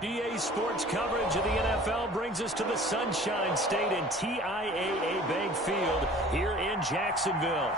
EA Sports coverage of the NFL brings us to the Sunshine State and TIAA Bank Field here in Jacksonville.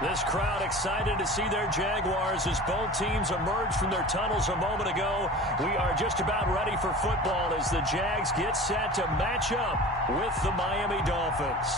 This crowd excited to see their Jaguars as both teams emerged from their tunnels a moment ago. We are just about ready for football as the Jags get set to match up with the Miami Dolphins.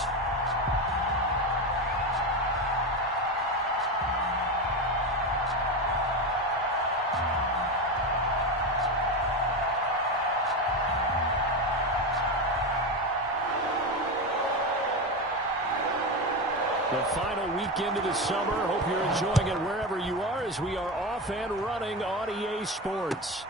The final weekend of the summer. Hope you're enjoying it wherever you are as we are off and running on EA Sports.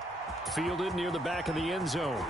Fielded near the back of the end zone.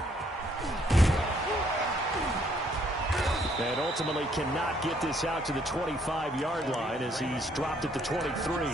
And ultimately cannot get this out to the 25-yard line as he's dropped at the 23. The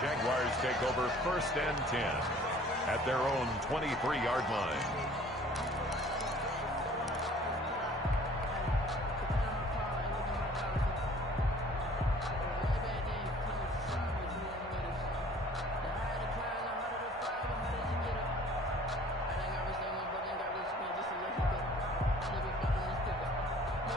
Jaguars take over 1st and 10 at their own 23-yard line.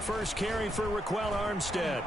First carry for Raquel Armstead.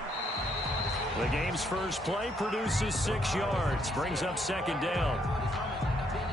The game's first play produces 6 yards. Brings up 2nd down.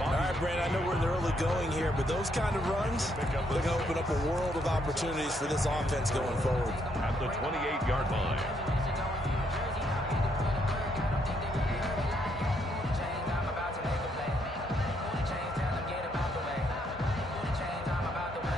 All right, Brandon, I know we're in the early going here, but those kind of runs, they're going to open up a world of opportunities for this offense going forward. At the 28-yard line.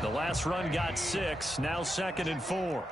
The last run got 6. Now 2nd and 4.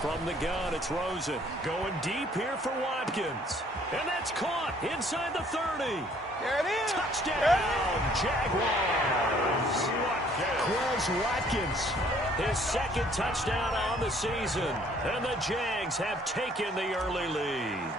From the gun, it's Rosen. Going deep here for Watkins. And that's caught inside the 30. There it is. Touchdown, Jaguars. Quez Watkins, his 2nd touchdown on the season. And the Jags have taken the early lead.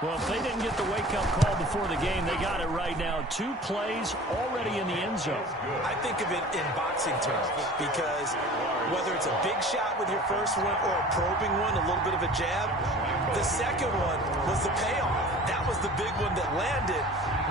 Well, if they didn't get the wake-up call before the game, they got it right now. 2 plays already in the end zone. I think of it in boxing terms because whether it's a big shot with your first one or a probing one, a little bit of a jab, the second one was the payoff. That was the big one that landed.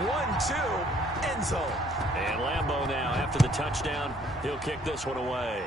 1-2, end zone. And Lambeau now, after the touchdown, he'll kick this one away.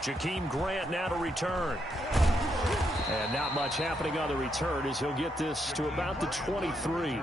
Jakeem Grant now to return. And not much happening on the return as he'll get this to about the 23.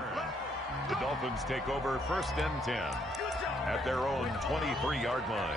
The Dolphins take over 1st and 10 at their own 23-yard line.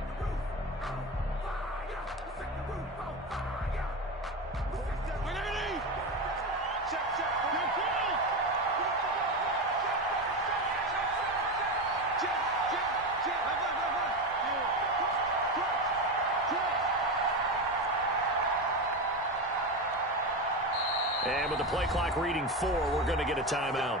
And with the play clock reading 4, we're going to get a timeout.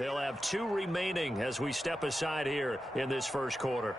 They'll have 2 remaining as we step aside here in this first quarter.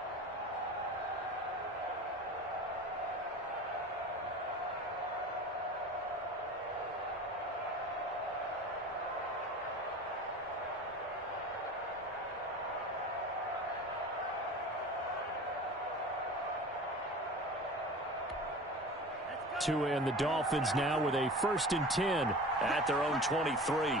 And the Dolphins now with a 1st and 10 at their own 23.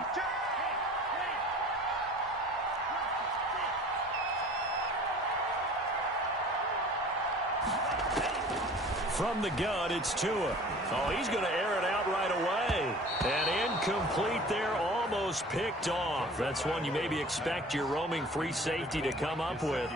From the gun, it's Tua. Oh, he's going to air it out right away. And incomplete there, almost picked off. That's one you maybe expect your roaming free safety to come up with.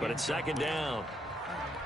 But it's 2nd down.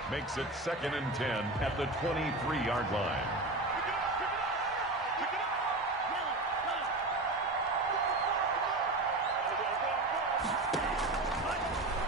Makes it 2nd and 10 at the 23-yard line.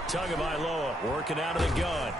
Tagovailoa working out of the gun.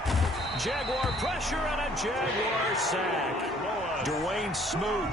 Jaguar pressure and a Jaguar sack. Dwayne Smoot,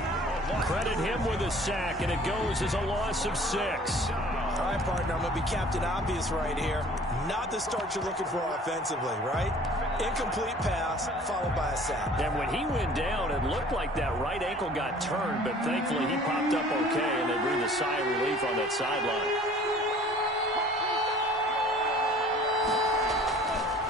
credit him with a sack, and it goes as a loss of 6. All right, partner, I'm going to be Captain Obvious right here. Not the start you're looking for offensively, right? Incomplete pass, followed by a sack. And when he went down, it looked like that right ankle got turned, but thankfully he popped up okay, and they breathed a sigh of relief on that sideline.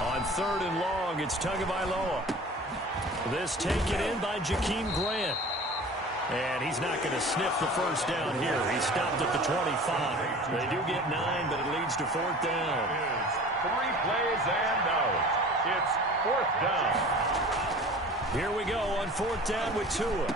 On 3rd and long, it's Tagovailoa. This taken in by Jakeem Grant. And he's not going to sniff the first down here. He stopped at the 25. They do get 9, but it leads to 4th down. 3 plays and out. It's 4th down. Here we go on 4th down with Tua.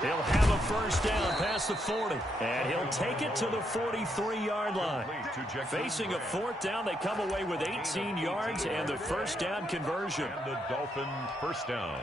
He'll have a first down past the 40. And he'll take it to the 43-yard line. Facing a 4th down, they come away with 18 yards and the first down conversion. And the Dolphins first down.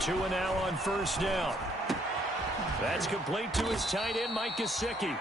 Tua now on first down. That's complete to his tight end, Mike Gesicki.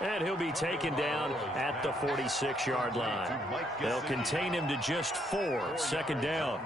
And he'll be taken down at the 46-yard line. They'll contain him to just 4. 2nd down.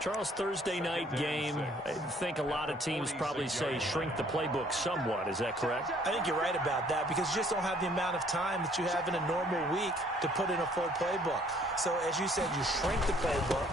Charles, Thursday night game, I think a lot of teams probably say shrink the playbook somewhat. Is that correct? I think you're right about that because you just don't have the amount of time that you have in a normal week to put in a full playbook. So, as you said, you shrink the playbook.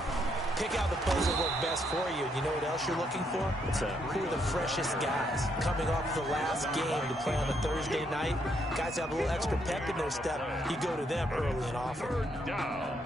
Pick out the plays that work best for you. You know what else you're looking for? What's that? Who are the freshest guys coming off the last game to play on a Thursday night? Guys have a little extra pep in their step. You go to them early and often. 3rd down.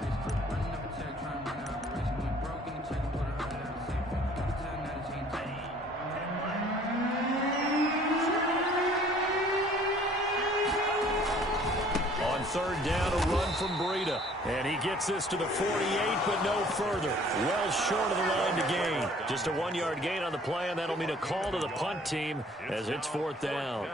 On 3rd down, a run from Breida. And he gets this to the 48, but no further. Well short of the line to gain. Just a 1-yard gain on the play, and that'll mean a call to the punt team as it's 4th down.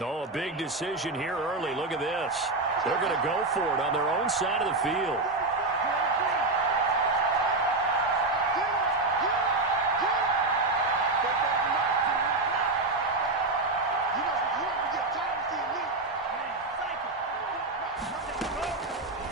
Oh, a big decision here early. Look at this. They're going to go for it on their own side of the field.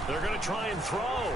They're going to try and throw.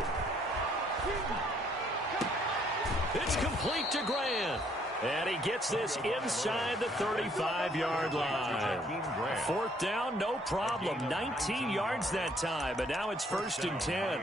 It's complete to Grant. And he gets this inside the 35-yard line. 4th down, no problem. 19 yards that time, but now it's 1st and 10.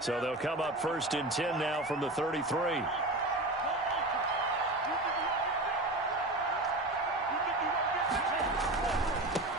So they'll come up 1st and 10 now from the 33.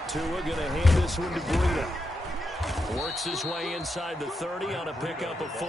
Tua going to hand this one to Breida. Works his way inside the 30 on a pickup of 4.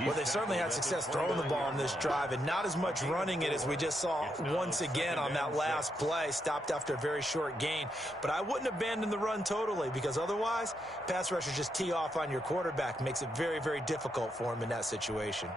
Well, they certainly had success throwing the ball on this drive and not as much running it as we just saw once again on that last play. Stopped after a very short gain. But I wouldn't abandon the run totally, because otherwise, pass rushers just tee off on your quarterback. Makes it very, very difficult for him in that situation.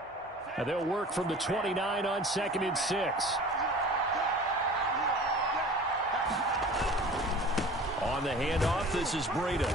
And they'll work from the 29 on 2nd and 6. On the handoff, this is Breida.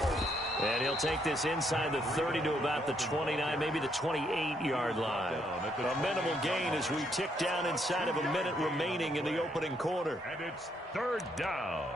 And he'll take this inside the 30 to about the 29, maybe the 28-yard line. A minimal gain as we tick down inside of a minute remaining in the opening quarter. And it's 3rd down.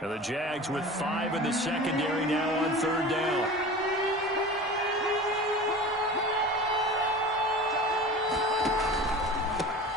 And the Jags with 5 in the secondary now on 3rd down.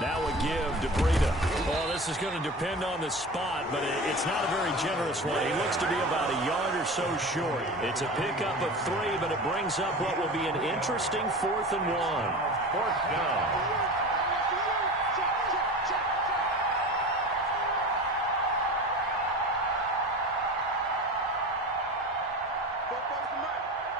Now a give to Breida. Well, this is going to depend on the spot, but it's not a very generous one. He looks to be about a yard or so short. It's a pickup of 3, but it brings up what will be an interesting 4th and 1. 4th down.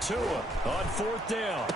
Tua on 4th down.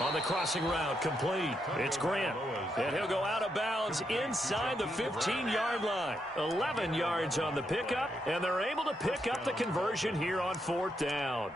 On the crossing route, complete. It's Grant. And he'll go out of bounds inside the 15-yard line. 11 yards on the pickup, and they're able to pick up the conversion here on 4th down.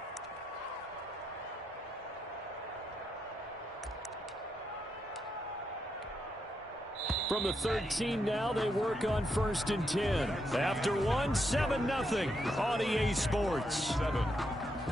From the 13 now, they work on 1st and 10. After 1, 7-0 on EA Sports. 7.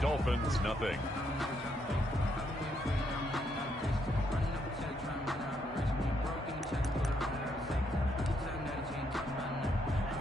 Dolphins, nothing.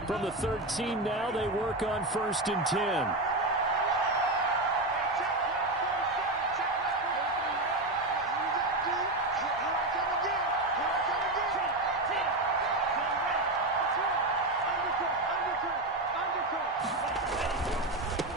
From the 13 now, they work on 1st and 10.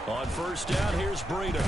On 1st down, here's Breida.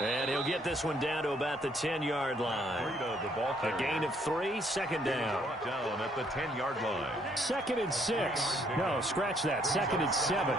And he'll get this one down to about the 10-yard line. A gain of 3, 2nd down. Down at the 10-yard line. 2nd and 6. No, scratch that. 2nd and 7.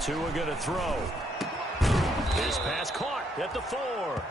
Tua going to throw. His pass caught at the 4.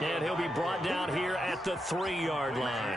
And he'll be brought down here at the 3-yard line.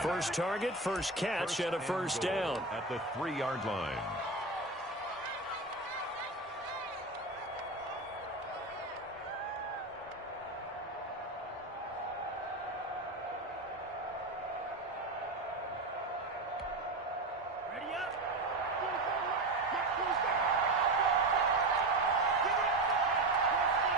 First target, first catch, and a 1st down. At the 3-yard line.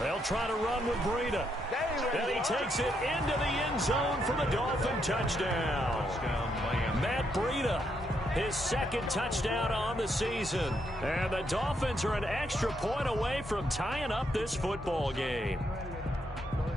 They'll try to run with Breida. And he takes it into the end zone for the Dolphin touchdown. Matt Breida, his 2nd touchdown on the season. And the Dolphins are an extra point away from tying up this football game.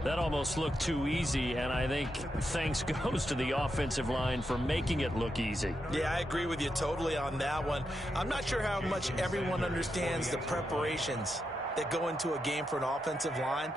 That almost looked too easy, and I think thanks goes to the offensive line for making it look easy. Yeah, I agree with you totally on that one. I'm not sure how much everyone understands the preparations that go into a game for an offensive line,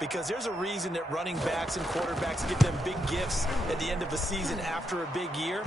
because there's a reason that running backs and quarterbacks get them big gifts at the end of a season after a big year.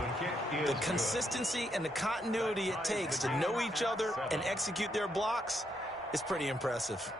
The consistency and the continuity it takes to know each other and execute their blocks is pretty impressive.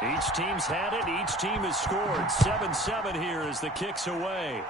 Each team's had it. Each team has scored. 7-7 here as the kick's away.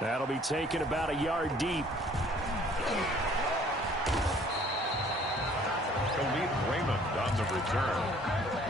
That'll be taken about a yard deep. Khalid Raymond on the return.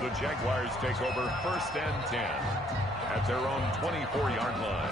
The Jaguars take over 1st and 10 at their own 24-yard line.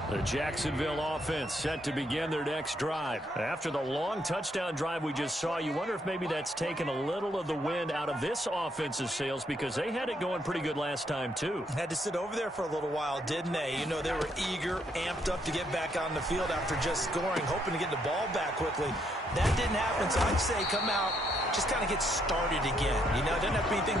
The Jacksonville offense set to begin their next drive. After the long touchdown drive we just saw, you wonder if maybe that's taken a little of the wind out of this offense's sails, because they had it going pretty good last time too. Had to sit over there for a little while, didn't they? You know, they were eager, amped up to get back on the field after just scoring, hoping to get the ball back quickly. That didn't happen, so I'd say come out, just kind of get started again. You know, it doesn't have to be anything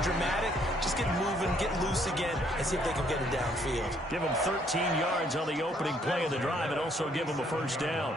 dramatic. Just get moving, get loose again, and see if they can get it downfield. Give them 13 yards on the opening play of the drive and also give them a first down.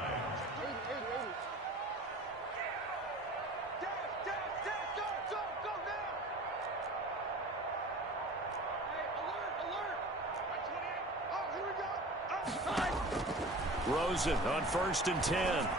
Rosen on 1st and 10.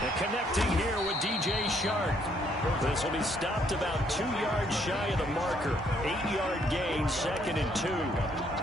And connecting here with DJ Shark. This will be stopped about 2 yards shy of the marker. 8-yard gain, 2nd and 2.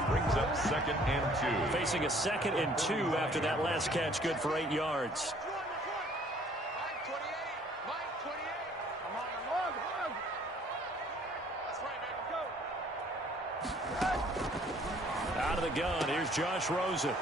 Brings up 2nd and 2. Facing a 2nd and 2 after that last catch, good for 8 yards. Out of the gun, here's Josh Rosen.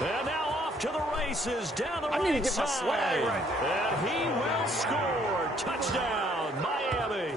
And now off to the races, down the right side. And he will score. Touchdown, Miami.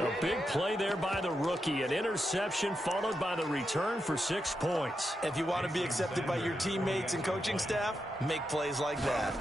A big play there by the rookie. An interception followed by the return for 6 points. If you want to be accepted by your teammates and coaching staff, make plays like that.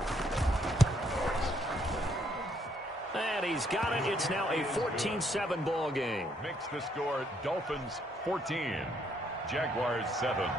And he's got it. It's now a 14-7 ball game. Makes the score Dolphins 14, Jaguars 7.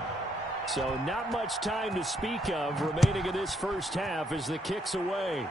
So not much time to speak of remaining in this first half as the kick's away.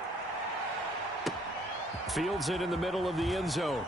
Fields it in the middle of the end zone.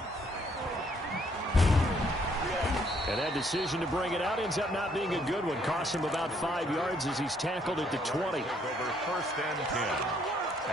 And that decision to bring it out ends up not being a good one. Costs him about 5 yards as he's tackled at the 20. Over 1st and 10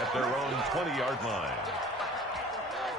at their own 20-yard line.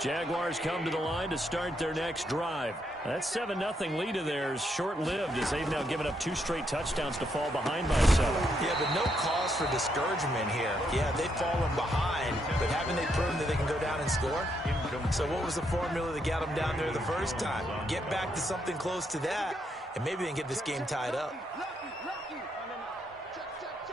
Jaguars come to the line to start their next drive. That 7-0 lead of theirs short-lived as they've now given up 2 straight touchdowns to fall behind by 7. Yeah, but no cause for discouragement here. Yeah, they've fallen behind, but haven't they proven that they can go down and score? So what was the formula that got them down there the first time? Get back to something close to that, and maybe they can get this game tied up.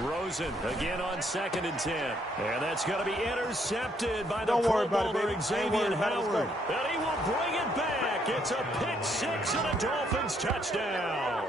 Rosen again on 2nd and 10. And that's going to be intercepted by the Pro Bowler Xavier Howard. And he will bring it back. It's a pick 6 and a Dolphins touchdown.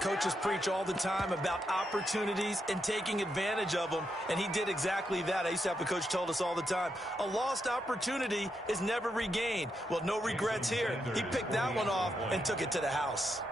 Coaches preach all the time about opportunities and taking advantage of them, and he did exactly that. I used to have a coach told us all the time, a lost opportunity is never regained. Well, no regrets here. He picked that one off and took it to the house.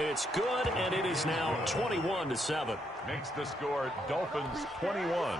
It's good, and it is now 21-7. Makes the score Dolphins 21,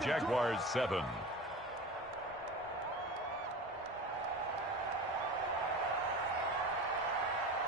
Jaguars 7.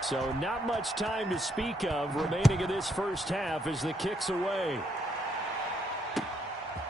So not much time to speak of remaining in this first half as the kick's away.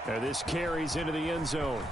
And this carries into the end zone.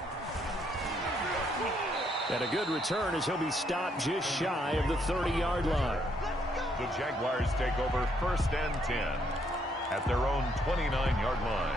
And a good return as he'll be stopped just shy of the 30-yard line. The Jaguars take over 1st and 10 at their own 29-yard line.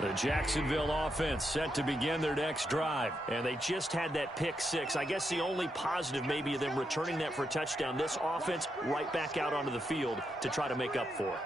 The Jacksonville offense set to begin their next drive. And they just had that pick 6. I guess the only positive maybe of them returning that for a touchdown. This offense right back out onto the field to try to make up for it.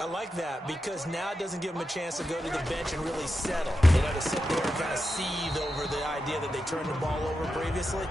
I like that because now it doesn't give them a chance to go to the bench and really settle. You know, to sit there and kind of seethe over the idea that they turned the ball over previously.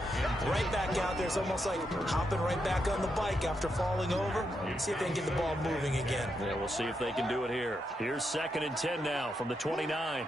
Right back out there, it's almost like hopping right back on the bike after falling over. See if they can get the ball moving again. Yeah, we'll see if they can do it here. Here's 2nd and 10 now from the 29. Everyone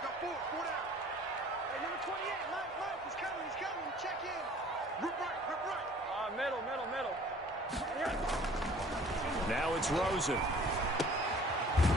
go forward out. Hey, number 28, Mike, he's coming, check in. Rip right. Middle. Now it's Rosen.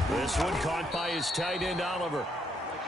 This one caught by his tight end, Oliver.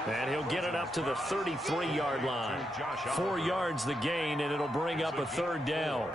And he'll get it up to the 33-yard line. 4 yards the gain, and it'll bring up a 3rd down.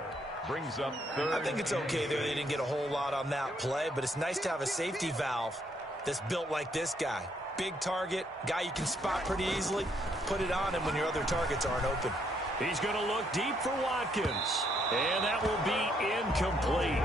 Brings up 3rd. I think it's okay there. They didn't get a whole lot on that play, but it's nice to have a safety valve that's built like this guy. Big target, guy you can spot pretty easily. Put it on him when your other targets aren't open. He's going to look deep for Watkins. And that will be incomplete.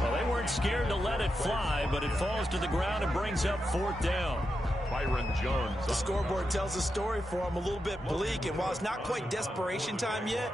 Well, they weren't scared to let it fly, but it falls to the ground and brings up 4th down. Byron Jones. The scoreboard tells a story for him, a little bit bleak, and while it's not quite desperation time yet,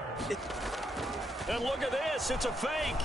and look at this, it's a fake.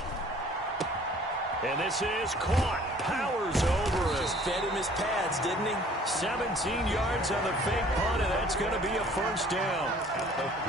And this is caught. Powers over it. Just fed him his pads, didn't he? 17 yards on the fake punt, and that's going to be a first down.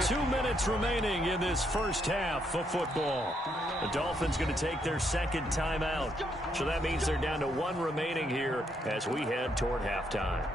2 minutes remaining in this first half of football. The Dolphins going to take their second timeout. So that means they're down to 1 remaining here as we head toward halftime.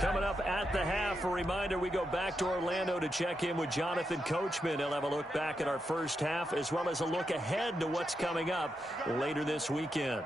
Coming up at the half, a reminder, we go back to Orlando to check in with Jonathan Coachman. He'll have a look back at our first half as well as a look ahead to what's coming up later this weekend.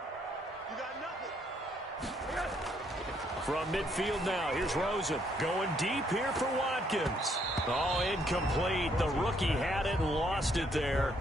From midfield now, here's Rosen going deep here for Watkins. Oh, incomplete. The rookie had it and lost it there,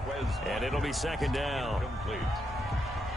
and it'll be second down.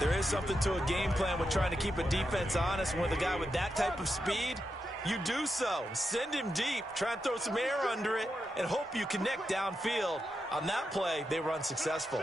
There is something to a game plan with trying to keep a defense honest. With a guy with that type of speed, you do so. Send him deep, try and throw some air under it, and hope you connect downfield. On that play, they were unsuccessful.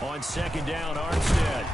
On second down, Armstead.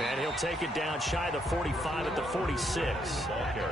And he'll take it down shy of the 45 at the 46.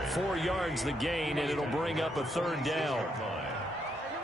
4 yards the gain, and it'll bring up a third down.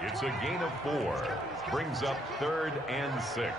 It's a gain of 4. Brings up 3rd and 6.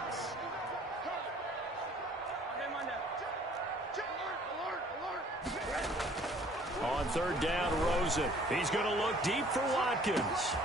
On third down, Rosen. He's going to look deep for Watkins.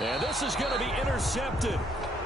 And this is going to be intercepted.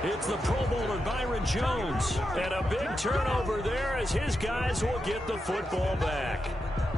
It's the Pro Bowler Byron Jones. And a big turnover there as his guys will get the football back.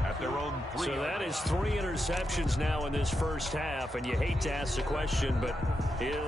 At their own 3. So that is 3 interceptions now in this first half. And you hate to ask the question, but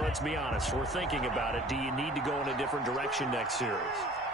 let's be honest. We're thinking about it. Do you need to go in a different direction next series?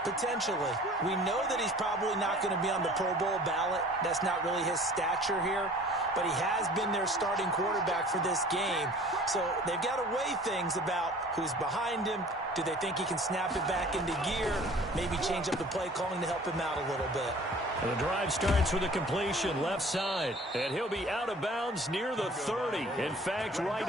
Potentially. We know that he's probably not going to be on the Pro Bowl ballot. That's not really his stature here. But he has been their starting quarterback for this game. So they've got to weigh things about who's behind him. Do they think he can snap it back into gear? Maybe change up the play calling to help him out a little bit. And the drive starts with a completion left side. And he'll be out of bounds near the 30. In fact, right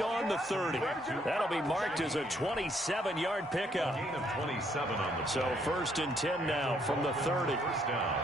on the 30. That'll be marked as a 27-yard pickup. Gain of 27 on the play. So 1st and 10 now from the 30. First down.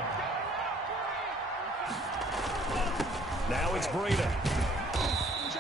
Now it's Breida.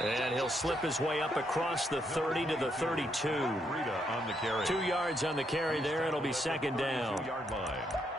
And he'll slip his way up across the 30 to the 32. Breida on the carry. 2 yards on the carry there. It'll be second down. 2-yard line.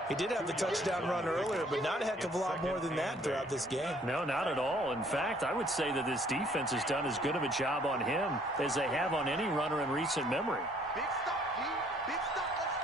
He did have the touchdown run earlier, but not a heck of a lot more than that throughout this game. No, not at all. In fact, I would say that this defense has done as good of a job on him as they have on any runner in recent memory. Big stop, G. Big stop. Let's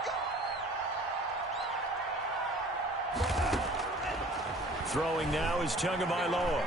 go. Throwing now is Tagovailoa.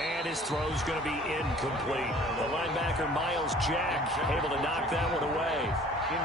And his throw's going to be incomplete. The linebacker, Miles Jack, able to knock that one away.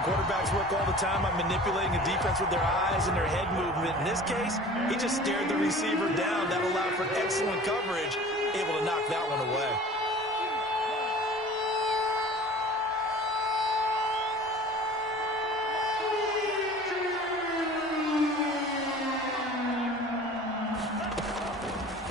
Quarterbacks work all the time on manipulating a defense with their eyes and their head movement. In this case, he just stared the receiver down. That allowed for excellent coverage, able to knock that one away.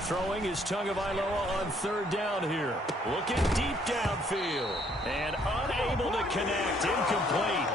Throwing is Tagovailoa on third down here. Looking deep downfield. And unable to connect. Incomplete.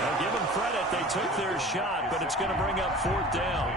I'll give them credit. They took their shot, but it's going to bring up 4th down.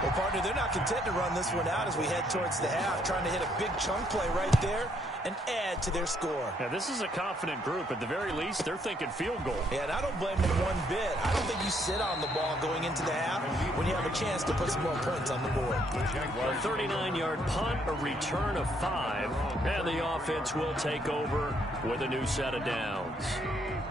Well, partner, they're not content to run this one out as we head towards the half, trying to hit a big chunk play right there and add to their score. Now, this is a confident group. At the very least, they're thinking field goal. Yeah, and I don't blame them one bit. I don't think you sit on the ball going into the half when you have a chance to put some more points on the board. A 39-yard punt, a return of 5, and the offense will take over with a new set of downs.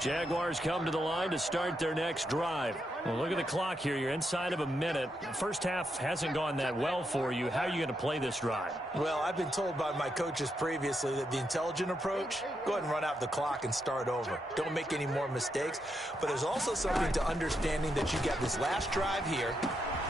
Jaguars come to the line to start their next drive. Well, look at the clock here. You're inside of a minute. The first half hasn't gone that well for you. How are you going to play this drive? Well, I've been told by my coaches previously that the intelligent approach, go ahead and run out the clock and start over. Don't make any more mistakes. But there's also something to understanding that you got this last drive here.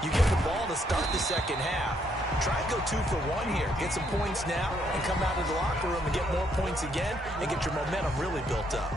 You get the ball to start the second half. Try and go 2 for 1 here. Get some points now and come out of the locker room and get more points again and get your momentum really built up.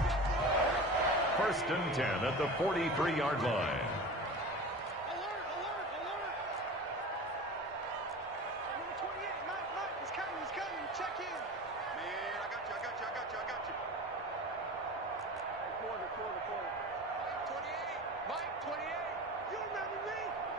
1st and 10 at the 43-yard line.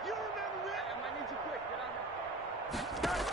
You remember it? I might need you quick. Get out here.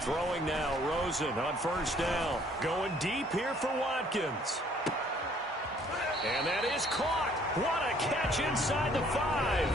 Throwing now, Rosen on first down. Going deep here for Watkins. And that is caught. What a catch inside the 5.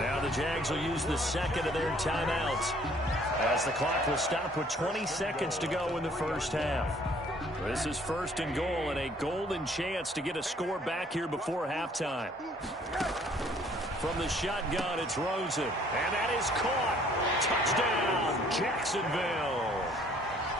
Now the Jags will use the second of their timeouts, as the clock will stop with 20 seconds to go in the first half. This is first and goal and a golden chance to get a score back here before halftime. From the shotgun, it's Rosen. And that is caught. Touchdown, Jacksonville.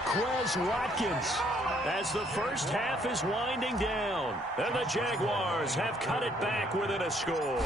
Quez Watkins, as the first half is winding down. And the Jaguars have cut it back within a score.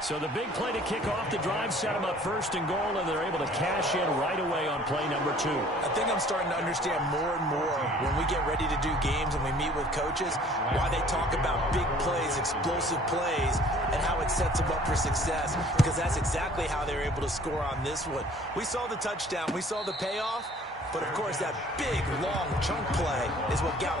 So the big play to kick off the drive set them up first and goal, and they're able to cash in right away on play number 2. I think I'm starting to understand more and more when we get ready to do games and we meet with coaches why they talk about big plays, explosive plays, and how it sets them up for success, because that's exactly how they're able to score on this one. We saw the touchdown. We saw the payoff. But, of course, that big, long chunk play is what got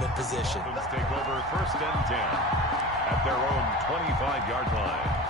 them in position. Dolphins take over first and 10 at their own 25-yard line.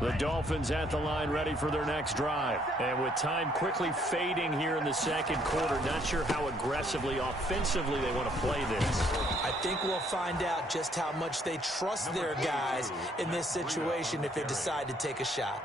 The Dolphins at the line ready for their next drive. And with time quickly fading here in the second quarter, not sure how aggressively, offensively they want to play this. I think we'll find out just how much they trust their guys in this situation if they decide to take a shot.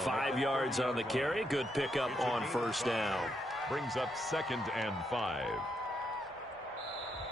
5 yards on the carry. Good pickup on first down. Brings up 2nd and 5.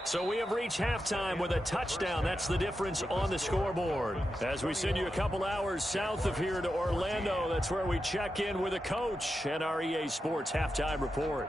So we have reached halftime with a touchdown. That's the difference on the scoreboard. As we send you a couple hours south of here to Orlando, that's where we check in with a coach and our EA Sports halftime report.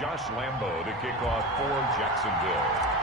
Josh Lambo to kick off for Jacksonville.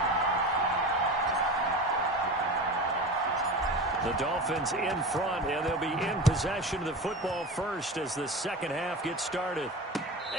The Dolphins in front, and they'll be in possession of the football first as the second half gets started.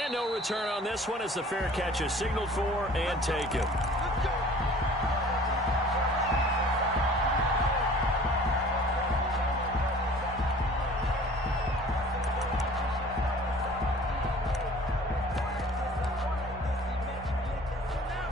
And no return on this one as the fair catch is signaled for and taken.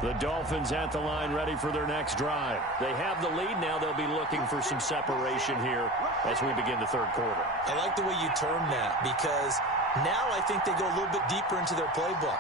The Dolphins at the line ready for their next drive. They have the lead now. They'll be looking for some separation here as we begin the third quarter. I like the way you term that, because now I think they go a little bit deeper into their playbook.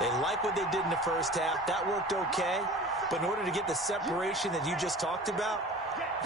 They like what they did in the first half. That worked okay. But in order to get the separation that you just talked about,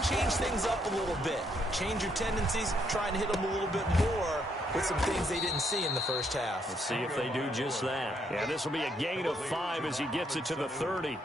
change things up a little bit. Change your tendencies, try and hit them a little bit more with some things they didn't see in the first half. Let's see if they do just that. Yeah, this will be a gain of 5 as he gets it to the 30.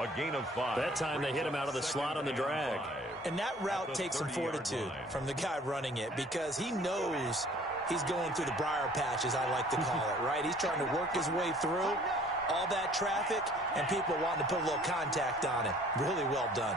A gain of 5. That time they hit him out of the slot on the drag. And that route takes some fortitude from the guy running it, because he knows he's going through the briar patch, as I like to call it, right? He's trying to work his way through all that traffic and people wanting to put a little contact on him. Really well done.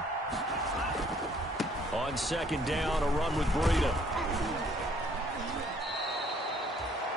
On second down, a run with Breida.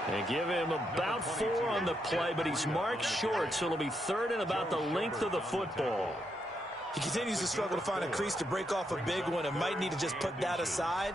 They give him about 4 on the play, but he's marked short, so it'll be third and about the length of the football. He continues to struggle to find a crease to break off a big one, and might need to just put that aside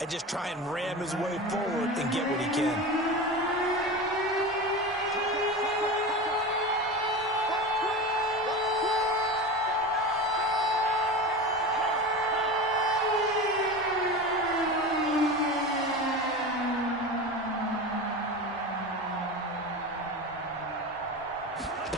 and just try and ram his way forward and get what he can.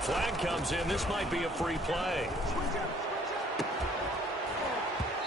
Flag comes in. This might be a free play.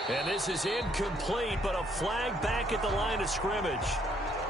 And this is incomplete, but a flag back at the line of scrimmage.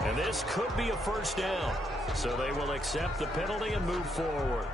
And this could be a first down. So they will accept the penalty and move forward.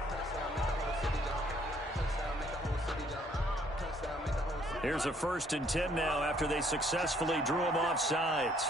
Here's a 1st and 10 now after they successfully drew him off sides.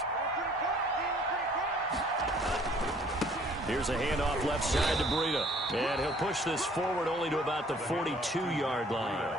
Here's a handoff left side to Breida. And he'll push this forward only to about the 42-yard line.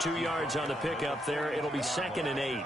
2 yards on the pickup there. It'll be 2nd and 8.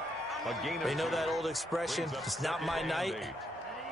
You know that old expression, it's not my night?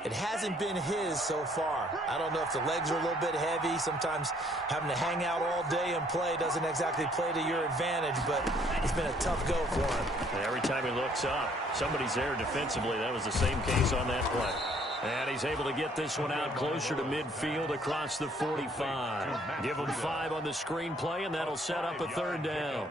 It hasn't been his so far. I don't know if the legs are a little bit heavy. Sometimes having to hang out all day and play doesn't exactly play to your advantage, but it's been a tough go for him. And every time he looks up, somebody's there defensively. That was the same case on that play. And he's able to get this one out closer to midfield across the 45. Give him 5 on the screen play, and that'll set up a 3rd down.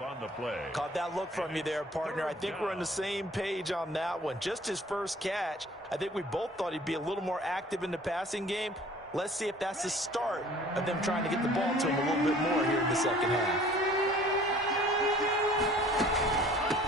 Caught that look from you there, partner. I think we're on the same page on that one. Just his first catch. I think we both thought he'd be a little more active in the passing game. Let's see if that's the start of them trying to get the ball to him a little bit more here in the second half.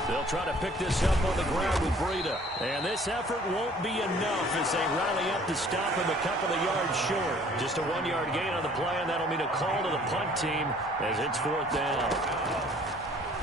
They'll try to pick this up on the ground with Breida. And this effort won't be enough as they rally up to stop him a couple of yards short. Just a 1-yard gain on the play, and that'll mean a call to the punt team as it's 4th down.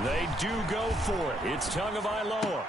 They do go for it. It's Tagovailoa.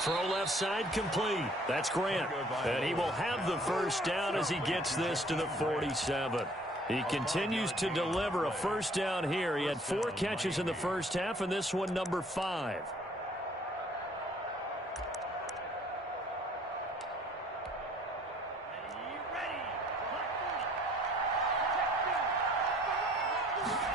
Throw left side complete. That's Grant. And he will have the 1st down as he gets this to the 47. He continues to deliver a 1st down here. He had 4 catches in the first half, and this one number 5.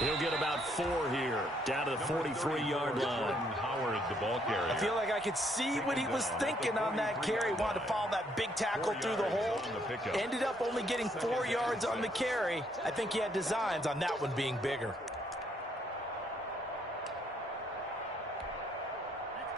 He'll get about 4 here, down to the 43-yard line. Howard, the ball carrier. I feel like I could see what he was thinking on that carry. Wanted to follow that big tackle through the hole. Ended up only getting 4 yards on the carry. I think he had designs on that one being bigger.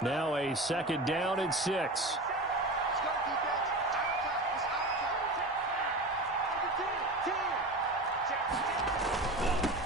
Now a 2nd down and 6.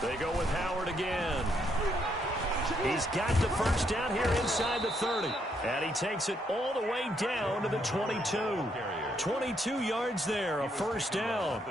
They go with Howard again. He's got the 1st down here inside the 30. And he takes it all the way down to the 22. 22 yards there, a 1st down.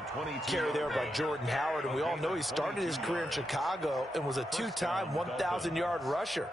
Carry there by Jordan Howard, and we all know he started his career in Chicago and was a 2-time 1,000-yard rusher.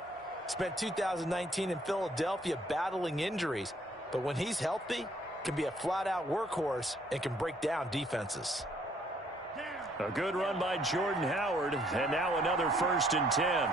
Spent 2019 in Philadelphia battling injuries, but when he's healthy, can be a flat-out workhorse and can break down defenses. A good run by Jordan Howard, and now another 1st and 10.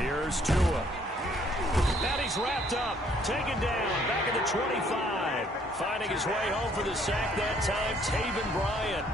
Here's Tua. And he's wrapped up, taken down, back at the 25. Finding his way home for the sack that time, Taven Bryan.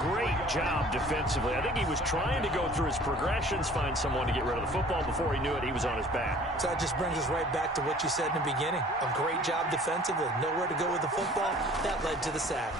Great job defensively. I think he was trying to go through his progressions, find someone to get rid of the football. Before he knew it, he was on his back. So that just brings us right back to what you said in the beginning. A great job defensively, nowhere to go with the football. That led to the sack.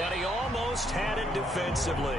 And he almost had it defensively.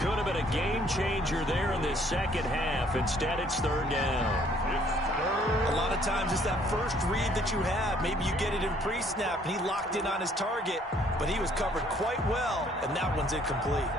Could have been a game changer there in this second half. Instead, it's 3rd down. A lot of times it's that first read that you have. Maybe you get it in pre-snap, and he locked in on his target, but he was covered quite well, and that one's incomplete.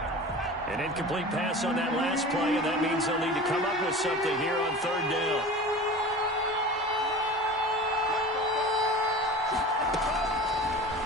An incomplete pass on that last play, and that means they'll need to come up with something here on 3rd down.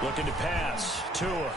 Looking to pass. Tua.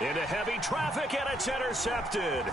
Into heavy traffic, and it's intercepted.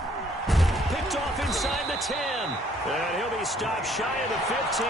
Picked off inside the 10. And he'll be stopped shy of the 15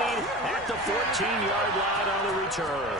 at the 14-yard line on the return.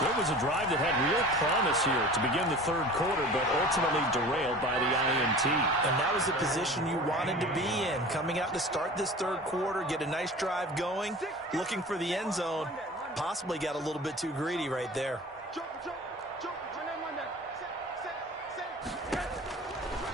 So it was a drive that had real promise here to begin the 3rd quarter, but ultimately derailed by the INT. And that was the position you wanted to be in. Coming out to start this 3rd quarter, get a nice drive going, looking for the end zone. Possibly got a little bit too greedy right there.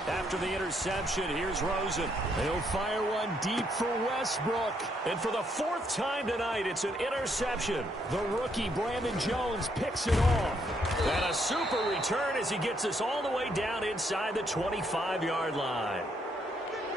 After the interception, here's Rosen. He'll fire one deep for Westbrook. And for the 4th time tonight, it's an interception. The rookie, Brandon Jones, picks it off. And a super return as he gets us all the way down inside the 25-yard line.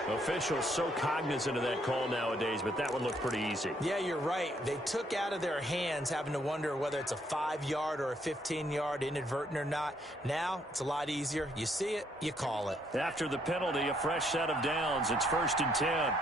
Officials so cognizant of that call nowadays, but that one looked pretty easy. Yeah, you're right. They took out of their hands having to wonder whether it's a 5-yard or a 15-yard inadvertent or not. Now, it's a lot easier. You see it, you call it. After the penalty, a fresh set of downs. It's 1st and 10.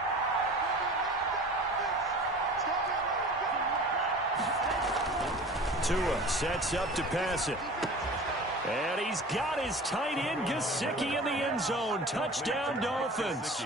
Tua sets up to pass it. And he's got his tight end, Gesicki, in the end zone. Touchdown, Dolphins.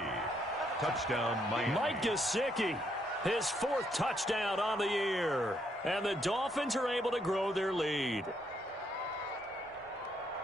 Touchdown, Miami. Mike Gesicki, his 4th touchdown on the year. And the Dolphins are able to grow their lead.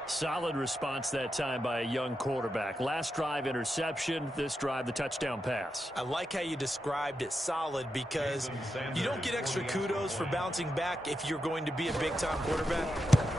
Solid response that time by a young quarterback. Last drive, interception. This drive, the touchdown pass. I like how you described it, solid, because you don't get extra kudos for bouncing back if you're going to be a big-time quarterback.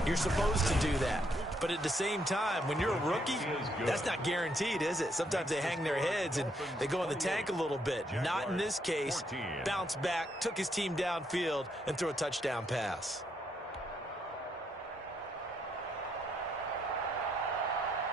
You're supposed to do that. But at the same time, when you're a rookie, that's not guaranteed, is it? Sometimes they hang their heads and they go in the tank a little bit. Not in this case. Bounced back, took his team downfield, and threw a touchdown pass.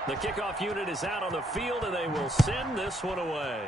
The kickoff unit is out on the field, and they will send this one away.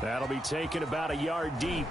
That'll be taken about a yard deep.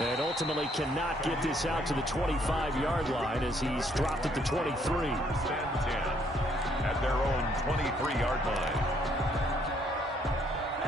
And ultimately cannot get this out to the 25-yard line as he's dropped at the 23. First and 10 at their own 23-yard line.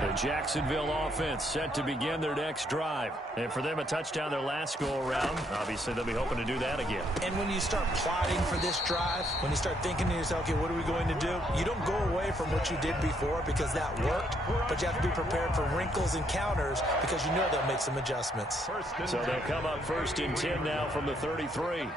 The Jacksonville offense set to begin their next drive. And for them, a touchdown their last go-around. Obviously, they'll be hoping to do that again. And when you start plotting for this drive, when you start thinking to yourself, okay, what are we going to do? You don't go away from what you did before because that worked, but you have to be prepared for wrinkles and counters because you know they'll make some adjustments. So they'll come up 1st and 10 now from the 33. 17,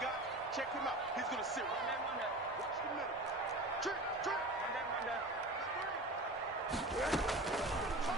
guys. Check him out. He's going to sit right there. Watch the middle. Trick.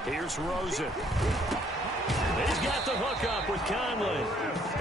Here's Rosen. He's got the hook up with Conley.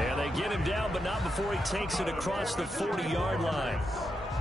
And they get him down, but not before he takes it across the 40-yard line.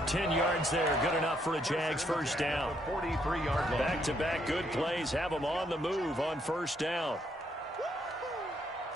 10 yards there, good enough for a Jags first down. 43-yard line. Back-to-back good plays have them on the move on first down.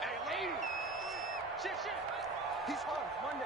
Hey, shift. He's home. Monday.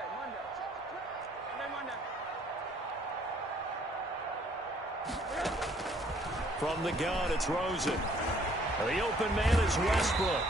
From the gun, it's Rosen. The open man is Westbrook.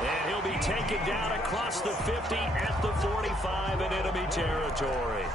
And he'll be taken down across the 50 at the 45 in enemy territory.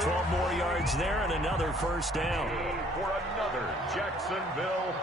12 more yards there and another first down. For another Jacksonville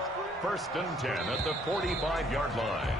1st and 10 at the 45-yard line.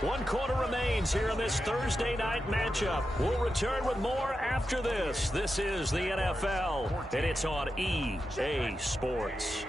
1 quarter remains here in this Thursday night matchup. We'll return with more after this. This is the NFL, and it's on EA Sports.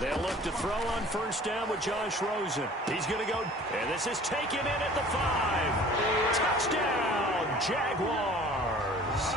They'll look to throw on first down with Josh Rosen. He's going to go, and this is taken in at the 5. Touchdown, Jaguars.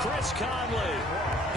Chris Conley,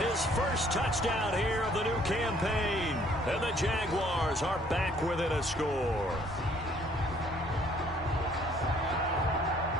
his first touchdown here of the new campaign. And the Jaguars are back within a score.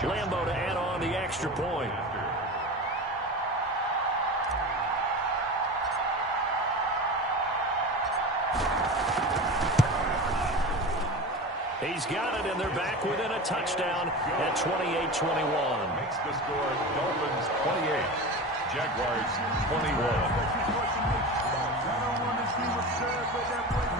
Lambeau to add on the extra point. He's got it, and they're back within a touchdown at 28-21. Makes the score Dolphins 28, Jaguars 21.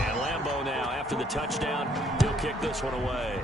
And Lambeau now, after the touchdown, he'll kick this one away.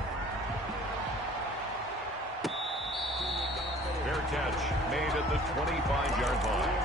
Fair catch made at the 25-yard line.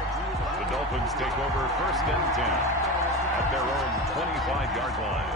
The Dolphins take over 1st and 10 at their own 25-yard line.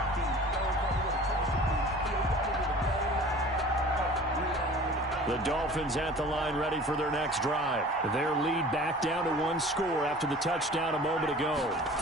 The Dolphins at the line ready for their next drive. Their lead back down to 1 score after the touchdown a moment ago.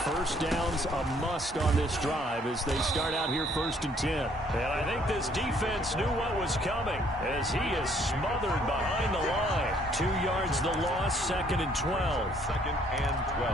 First down's a must on this drive as they start out here 1st and 10. And I think this defense knew what was coming as he is smothered behind the line. 2 yards the loss, 2nd and 12. 2nd and 12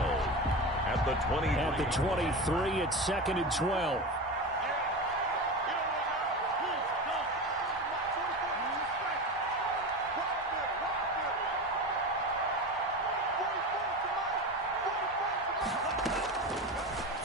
at the 20. At the 23, it's 2nd and 12.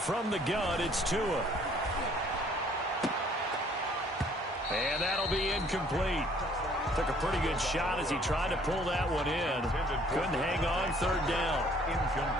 From the gun, it's Tua. And that'll be incomplete. Took a pretty good shot as he tried to pull that one in. Couldn't hang on, 3rd down.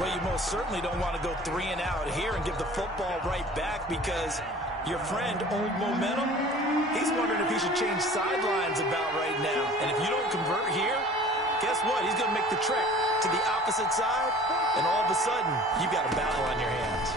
Well, you most certainly don't want to go 3 and out here and give the football right back because your friend, Old Momentum, he's wondering if he should change sidelines about right now. And if you don't convert here, guess what? He's going to make the trek to the opposite side, and all of a sudden, you've got a battle on your hands.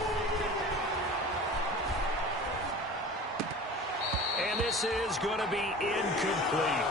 this is going to be incomplete.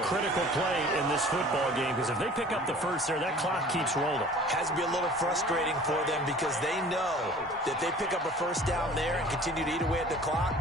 Critical play in this football game, because if they pick up the first there, that clock keeps rolling. Has to be a little frustrating for them because they know that they pick up a first down there and continue to eat away at the clock,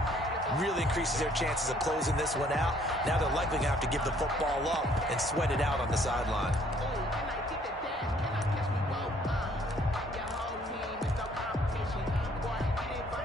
really increases their chances of closing this one out. Now they're likely going to have to give the football up and sweat it out on the sideline.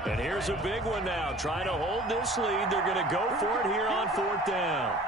And here's a big one now. Trying to hold this lead. They're going to go for it here on 4th down.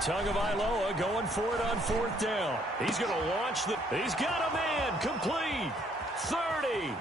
Tagovailoa going for it on 4th down. He's going to launch the... He's got a man. Complete. 30.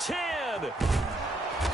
10.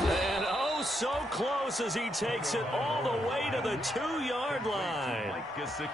And oh, so close as he takes it all the way to the 2-yard line.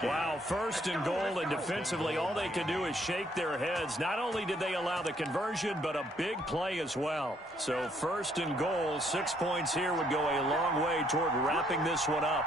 Wow, 1st and goal, and defensively all they can do is shake their heads. Not only did they allow the conversion, but a big play as well. So 1st and goal, 6 points here would go a long way toward wrapping this one up.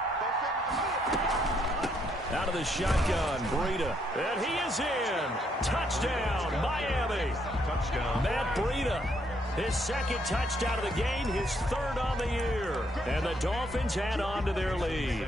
Out of the shotgun, Breida. And he is in. Touchdown, Miami. Touchdown. Matt Breida. His 2nd touchdown of the game, his 3rd on the year. And the Dolphins add on to their lead.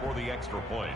For the extra point.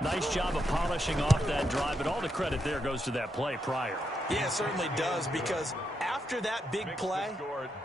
Nice job of polishing off that drive, but all the credit there goes to that play prior. Yeah, it certainly does, because after that big play,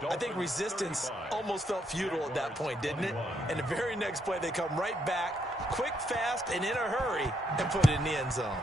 I think resistance almost felt futile at that point, didn't it? And the very next play, they come right back, quick, fast, and in a hurry, and put it in the end zone.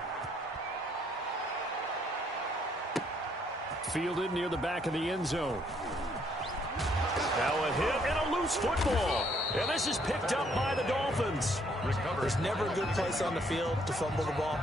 Fielded near the back of the end zone. Now a hit and a loose football. And this is picked up by the Dolphins. There's never a good place on the field to fumble the ball.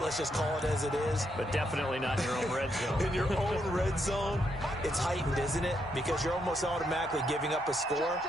Let's just call it as it is. But definitely not in your own red zone. In your own red zone, it's heightened, isn't it? Because you're almost automatically giving up a score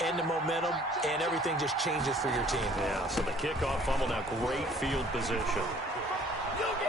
and the momentum, and everything just changes for your team. Yeah, so the kickoff fumble, now great field position.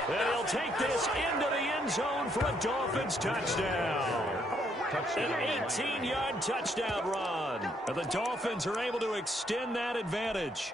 And he'll take this into the end zone for a Dolphins touchdown. An 18-yard touchdown run. And the Dolphins are able to extend that advantage.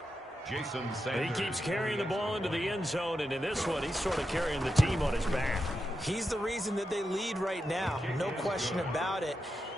Jason Sanders. He keeps carrying the ball into the end zone, and in this one, he's sort of carrying the team on his back. He's the reason that they lead right now. No question about it.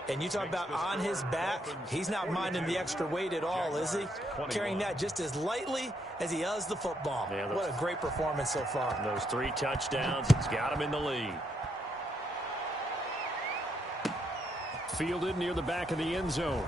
And you talk about on his back, he's not minding the extra weight at all, is he? Carrying that just as lightly as he does the football. Yeah, what a great performance so far. Those 3 touchdowns, it's got him in the lead. Fielded near the back of the end zone.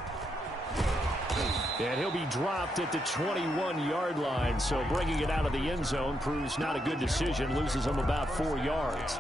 And he'll be dropped at the 21-yard line, so bringing it out of the end zone proves not a good decision, loses him about 4 yards.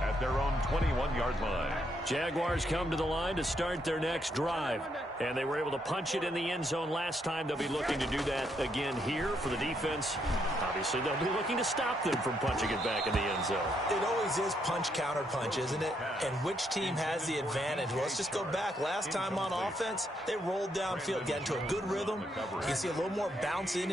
At their own 21-yard line. Jaguars come to the line to start their next drive. And they were able to punch it in the end zone last time. They'll be looking to do that again here for the defense. Obviously, they'll be looking to stop them from punching it back in the end zone. It always is punch, counter punch, isn't it? And which team has the advantage? Well, let's just go back. Last time on offense, they rolled downfield, got into a good rhythm. You can see a little more bounce in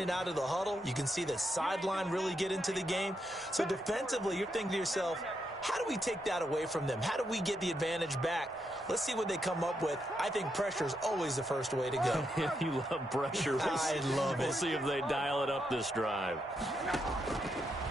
and out of the huddle. You can see the sideline really get into the game. So defensively, you're thinking to yourself, how do we take that away from them? How do we get the advantage back? Let's see what they come up with. I think pressure is always the first way to go. You love pressure. I love it. We'll see if they dial it up this drive.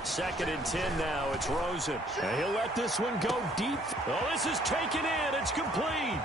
2nd and 10 now. It's Rosen. And he'll let this one go deep. Oh, this is taken in. It's complete.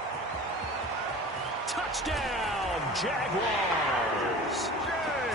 Touchdown, Jaguars.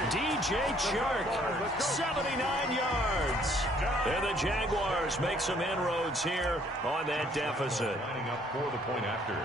DJ Chark, 79 yards. And the Jaguars make some inroads here on that deficit. Lining up for the point after.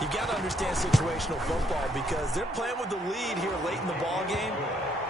You got to understand situational football because they're playing with the lead here late in the ball game.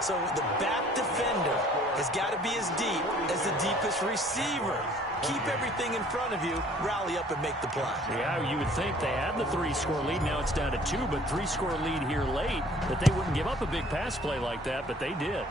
So the back defender has got to be as deep as the deepest receiver. Keep everything in front of you, rally up and make the play. Yeah, you would think they had the 3-score lead. Now it's down to 2, but 3-score lead here late, that they wouldn't give up a big pass play like that, but they did.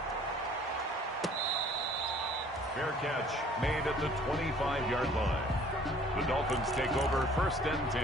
Fair catch made at the 25-yard line. The Dolphins take over 1st and 10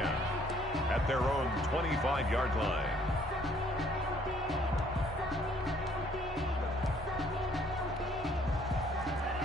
at their own 25-yard line.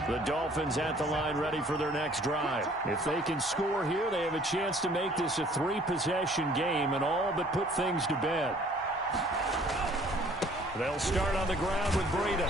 The Dolphins at the line ready for their next drive. If they can score here, they have a chance to make this a 3-possession game and all but put things to bed. They'll start on the ground with Breida.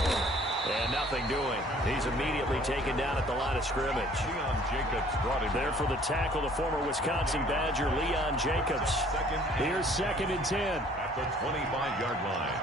And now nothing doing. He's immediately taken down at the line of scrimmage. Leon Jacobs brought him there for the tackle, the former Wisconsin Badger, Leon Jacobs. Here's 2nd and 10. At the 25-yard line.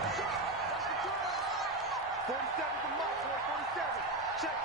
47 from Mike, 47. Check,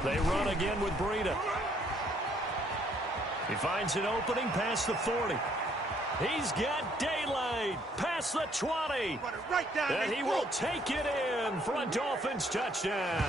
47. They run again with Breida. He finds an opening past the 40. He's got daylight past the 20. Right down and he will take it in for a Dolphins touchdown.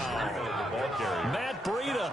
Matt Breida,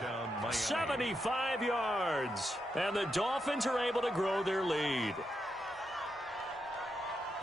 75 yards. And the Dolphins are able to grow their lead.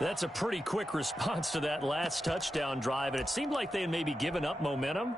That's a pretty quick response to that last touchdown drive, and it seemed like they had maybe given up momentum.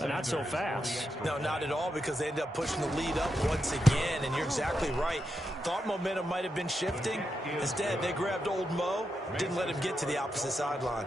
Not so fast. No, not at all, because they ended up pushing the lead up once again, and you're exactly right. Thought momentum might have been shifting. Instead, they grabbed old Mo, didn't let him get to the opposite sideline.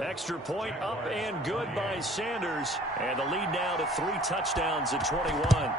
Extra point up and good by Sanders, and the lead now to 3 touchdowns at 21.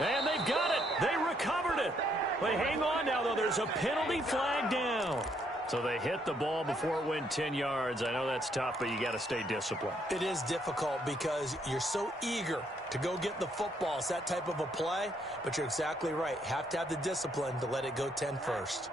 And they've got it. They recovered it. But hang on now, though. There's a penalty flag down. So they hit the ball before it went 10 yards. I know that's tough, but you got to stay disciplined. It is difficult because you're so eager to go get the football. It's that type of a play, but you're exactly right. Have to have the discipline to let it go 10 first.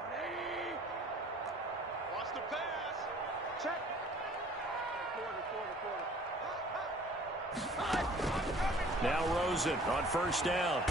Watch the pass. Check. Now Rosen on 1st down.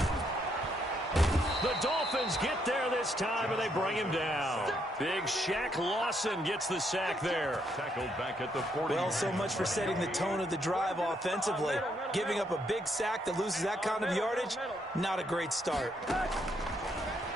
The Dolphins get there this time, and they bring him down. Big Shaq Lawson gets the sack there. Tackled back at the 40. Well, so much for setting the tone of the drive offensively. Giving up a big sack that loses that kind of yardage, not a great start.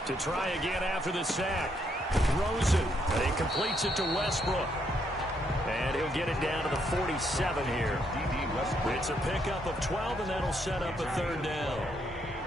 To try again after the sack. Rosen, and he completes it to Westbrook. And he'll get it down to the 47 here. It's a pickup of 12, and that'll set up a 3rd down.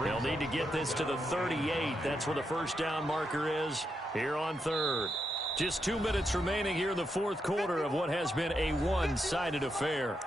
They'll need to get this to the 38. That's where the 1st down marker is here on 3rd. Just 2 minutes remaining here in the 4th quarter of what has been a one-sided affair.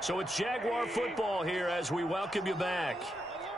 So it's Jaguar football here as we welcome you back.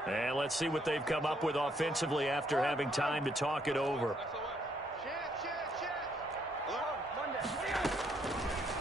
And let's see what they've come up with offensively after having time to talk it over.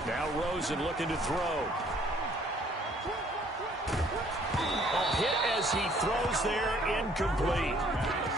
Now Rosen looking to throw. Hit as he throws there, incomplete.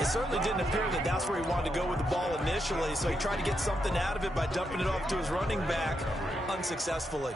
It certainly didn't appear that that's where he wanted to go with the ball initially, so he tried to get something out of it by dumping it off to his running back unsuccessfully.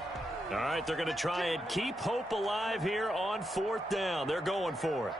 All right, they're going to try and keep hope alive here on 4th down. They're going for it.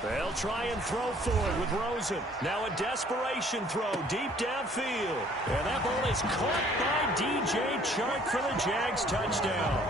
They'll try and throw for it with Rosen. Now a desperation throw deep downfield. And that ball is caught by DJ Chark for the Jags touchdown.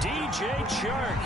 DJ Chark,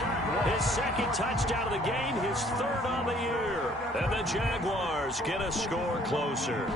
his 2nd touchdown of the game, his 3rd on the year. And the Jaguars get a score closer.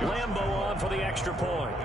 Lambo on for the extra point.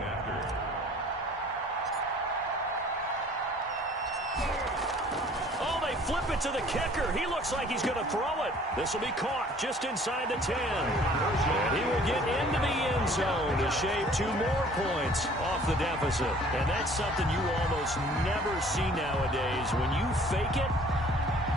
Flip it to the kicker. He looks like he's going to throw it. This will be caught just inside the 10. And he will get into the end zone to shave 2 more points off the deficit. And that's something you almost never see nowadays. When you fake it,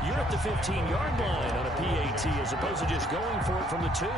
you're at the 15-yard line on a PAT as opposed to just going for it from the 2.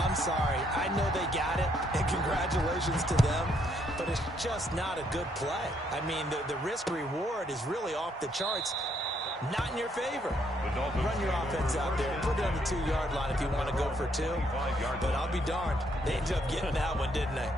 I'm sorry. I know they got it, and congratulations to them, but it's just not a good play. I mean, the risk-reward is really off the charts. Not in your favor. Run your offense out there. Put it on the 2-yard line if you want to go for 2. But I'll be darned. They ended up getting that one, didn't they?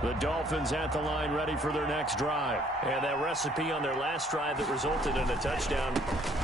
The Dolphins at the line ready for their next drive. And that recipe on their last drive that resulted in a touchdown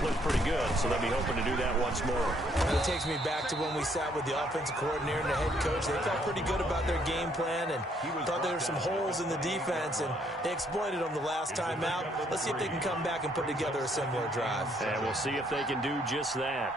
looked pretty good, so they'll be hoping to do that once more. It takes me back to when we sat with the offensive coordinator and the head coach. They felt pretty good about their game plan and thought there were some holes in the defense, and they exploited them the last time out. Let's see if they can come back and put together a similar drive. And we'll see if they can do just that.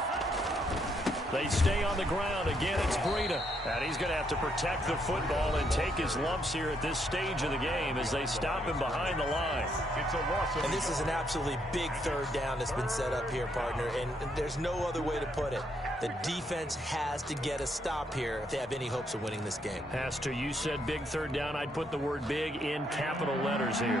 They They stay on the ground. Again, it's Breida. And he's going to have to protect the football and take his lumps here at this stage of the game as they stop him behind the line. It's a loss. And this is an absolutely big third down that's been set up here, partner. And there's no other way to put it. The defense has to get a stop here if they have any hopes of winning this game. Pastor, you said big third down. I'd put the word big in capital letters here.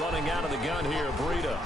Running out of the gun here, Breida.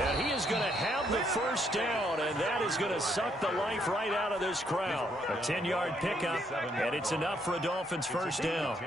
And he is going to have the first down, and that is going to suck the life right out of this crowd. A 10-yard pickup, and it's enough for a Dolphins first down.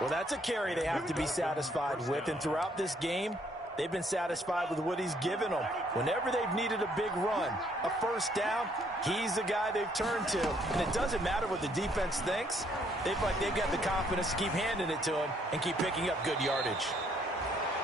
Well, that's a carry they have to be satisfied with, and throughout this game, they've been satisfied with what he's given them. Whenever they've needed a big run, a first down, he's the guy they've turned to. And it doesn't matter what the defense thinks. They feel like they've got the confidence to keep handing it to him and keep picking up good yardage.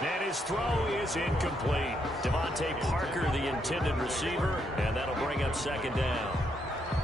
And his throw is incomplete. Devontae Parker, the intended receiver, and that'll bring up second down.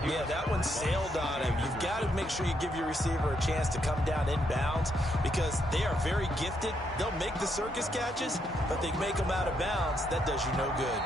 Yeah, that one sailed on him. You've got to make sure you give your receiver a chance to come down inbounds because they are very gifted. They'll make the circus catches, but they make them out of bounds. That does you no good.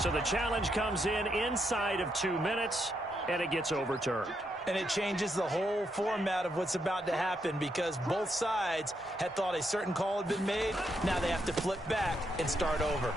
So the challenge comes in inside of 2 minutes, and it gets overturned. And it changes the whole format of what's about to happen because both sides had thought a certain call had been made. Now they have to flip back and start over.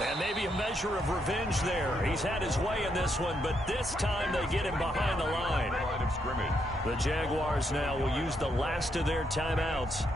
And maybe a measure of revenge there. He's had his way in this one, but this time they get him behind the line. The Jaguars now will use the last of their timeouts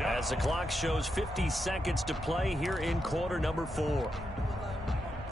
as the clock shows 50 seconds to play here in quarter number 4.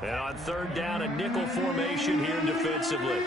And on third down, a nickel formation here defensively.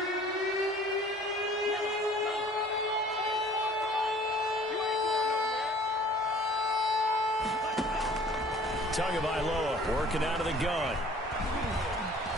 Tagovailoa working out of the gun.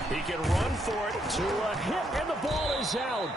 He can run for it to a hit, and the ball is out.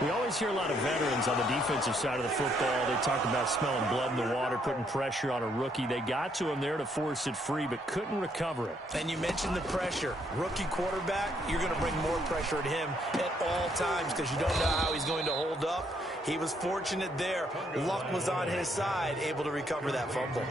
We always hear a lot of veterans on the defensive side of the football. They talk about smelling blood in the water, putting pressure on a rookie. They got to him there to force it free, but couldn't recover it. And you mentioned the pressure. Rookie quarterback, you're going to bring more pressure at him at all times because you don't know how he's going to hold up. He was fortunate there. Luck was on his side, able to recover that fumble.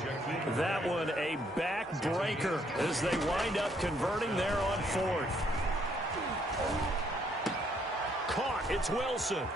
That one a backbreaker as they wind up converting there on fourth. Caught. It's Wilson.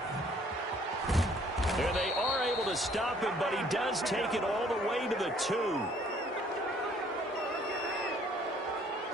And they are able to stop him, but he does take it all the way to the 2. I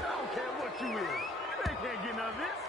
don't care what you is. They can't get none of this.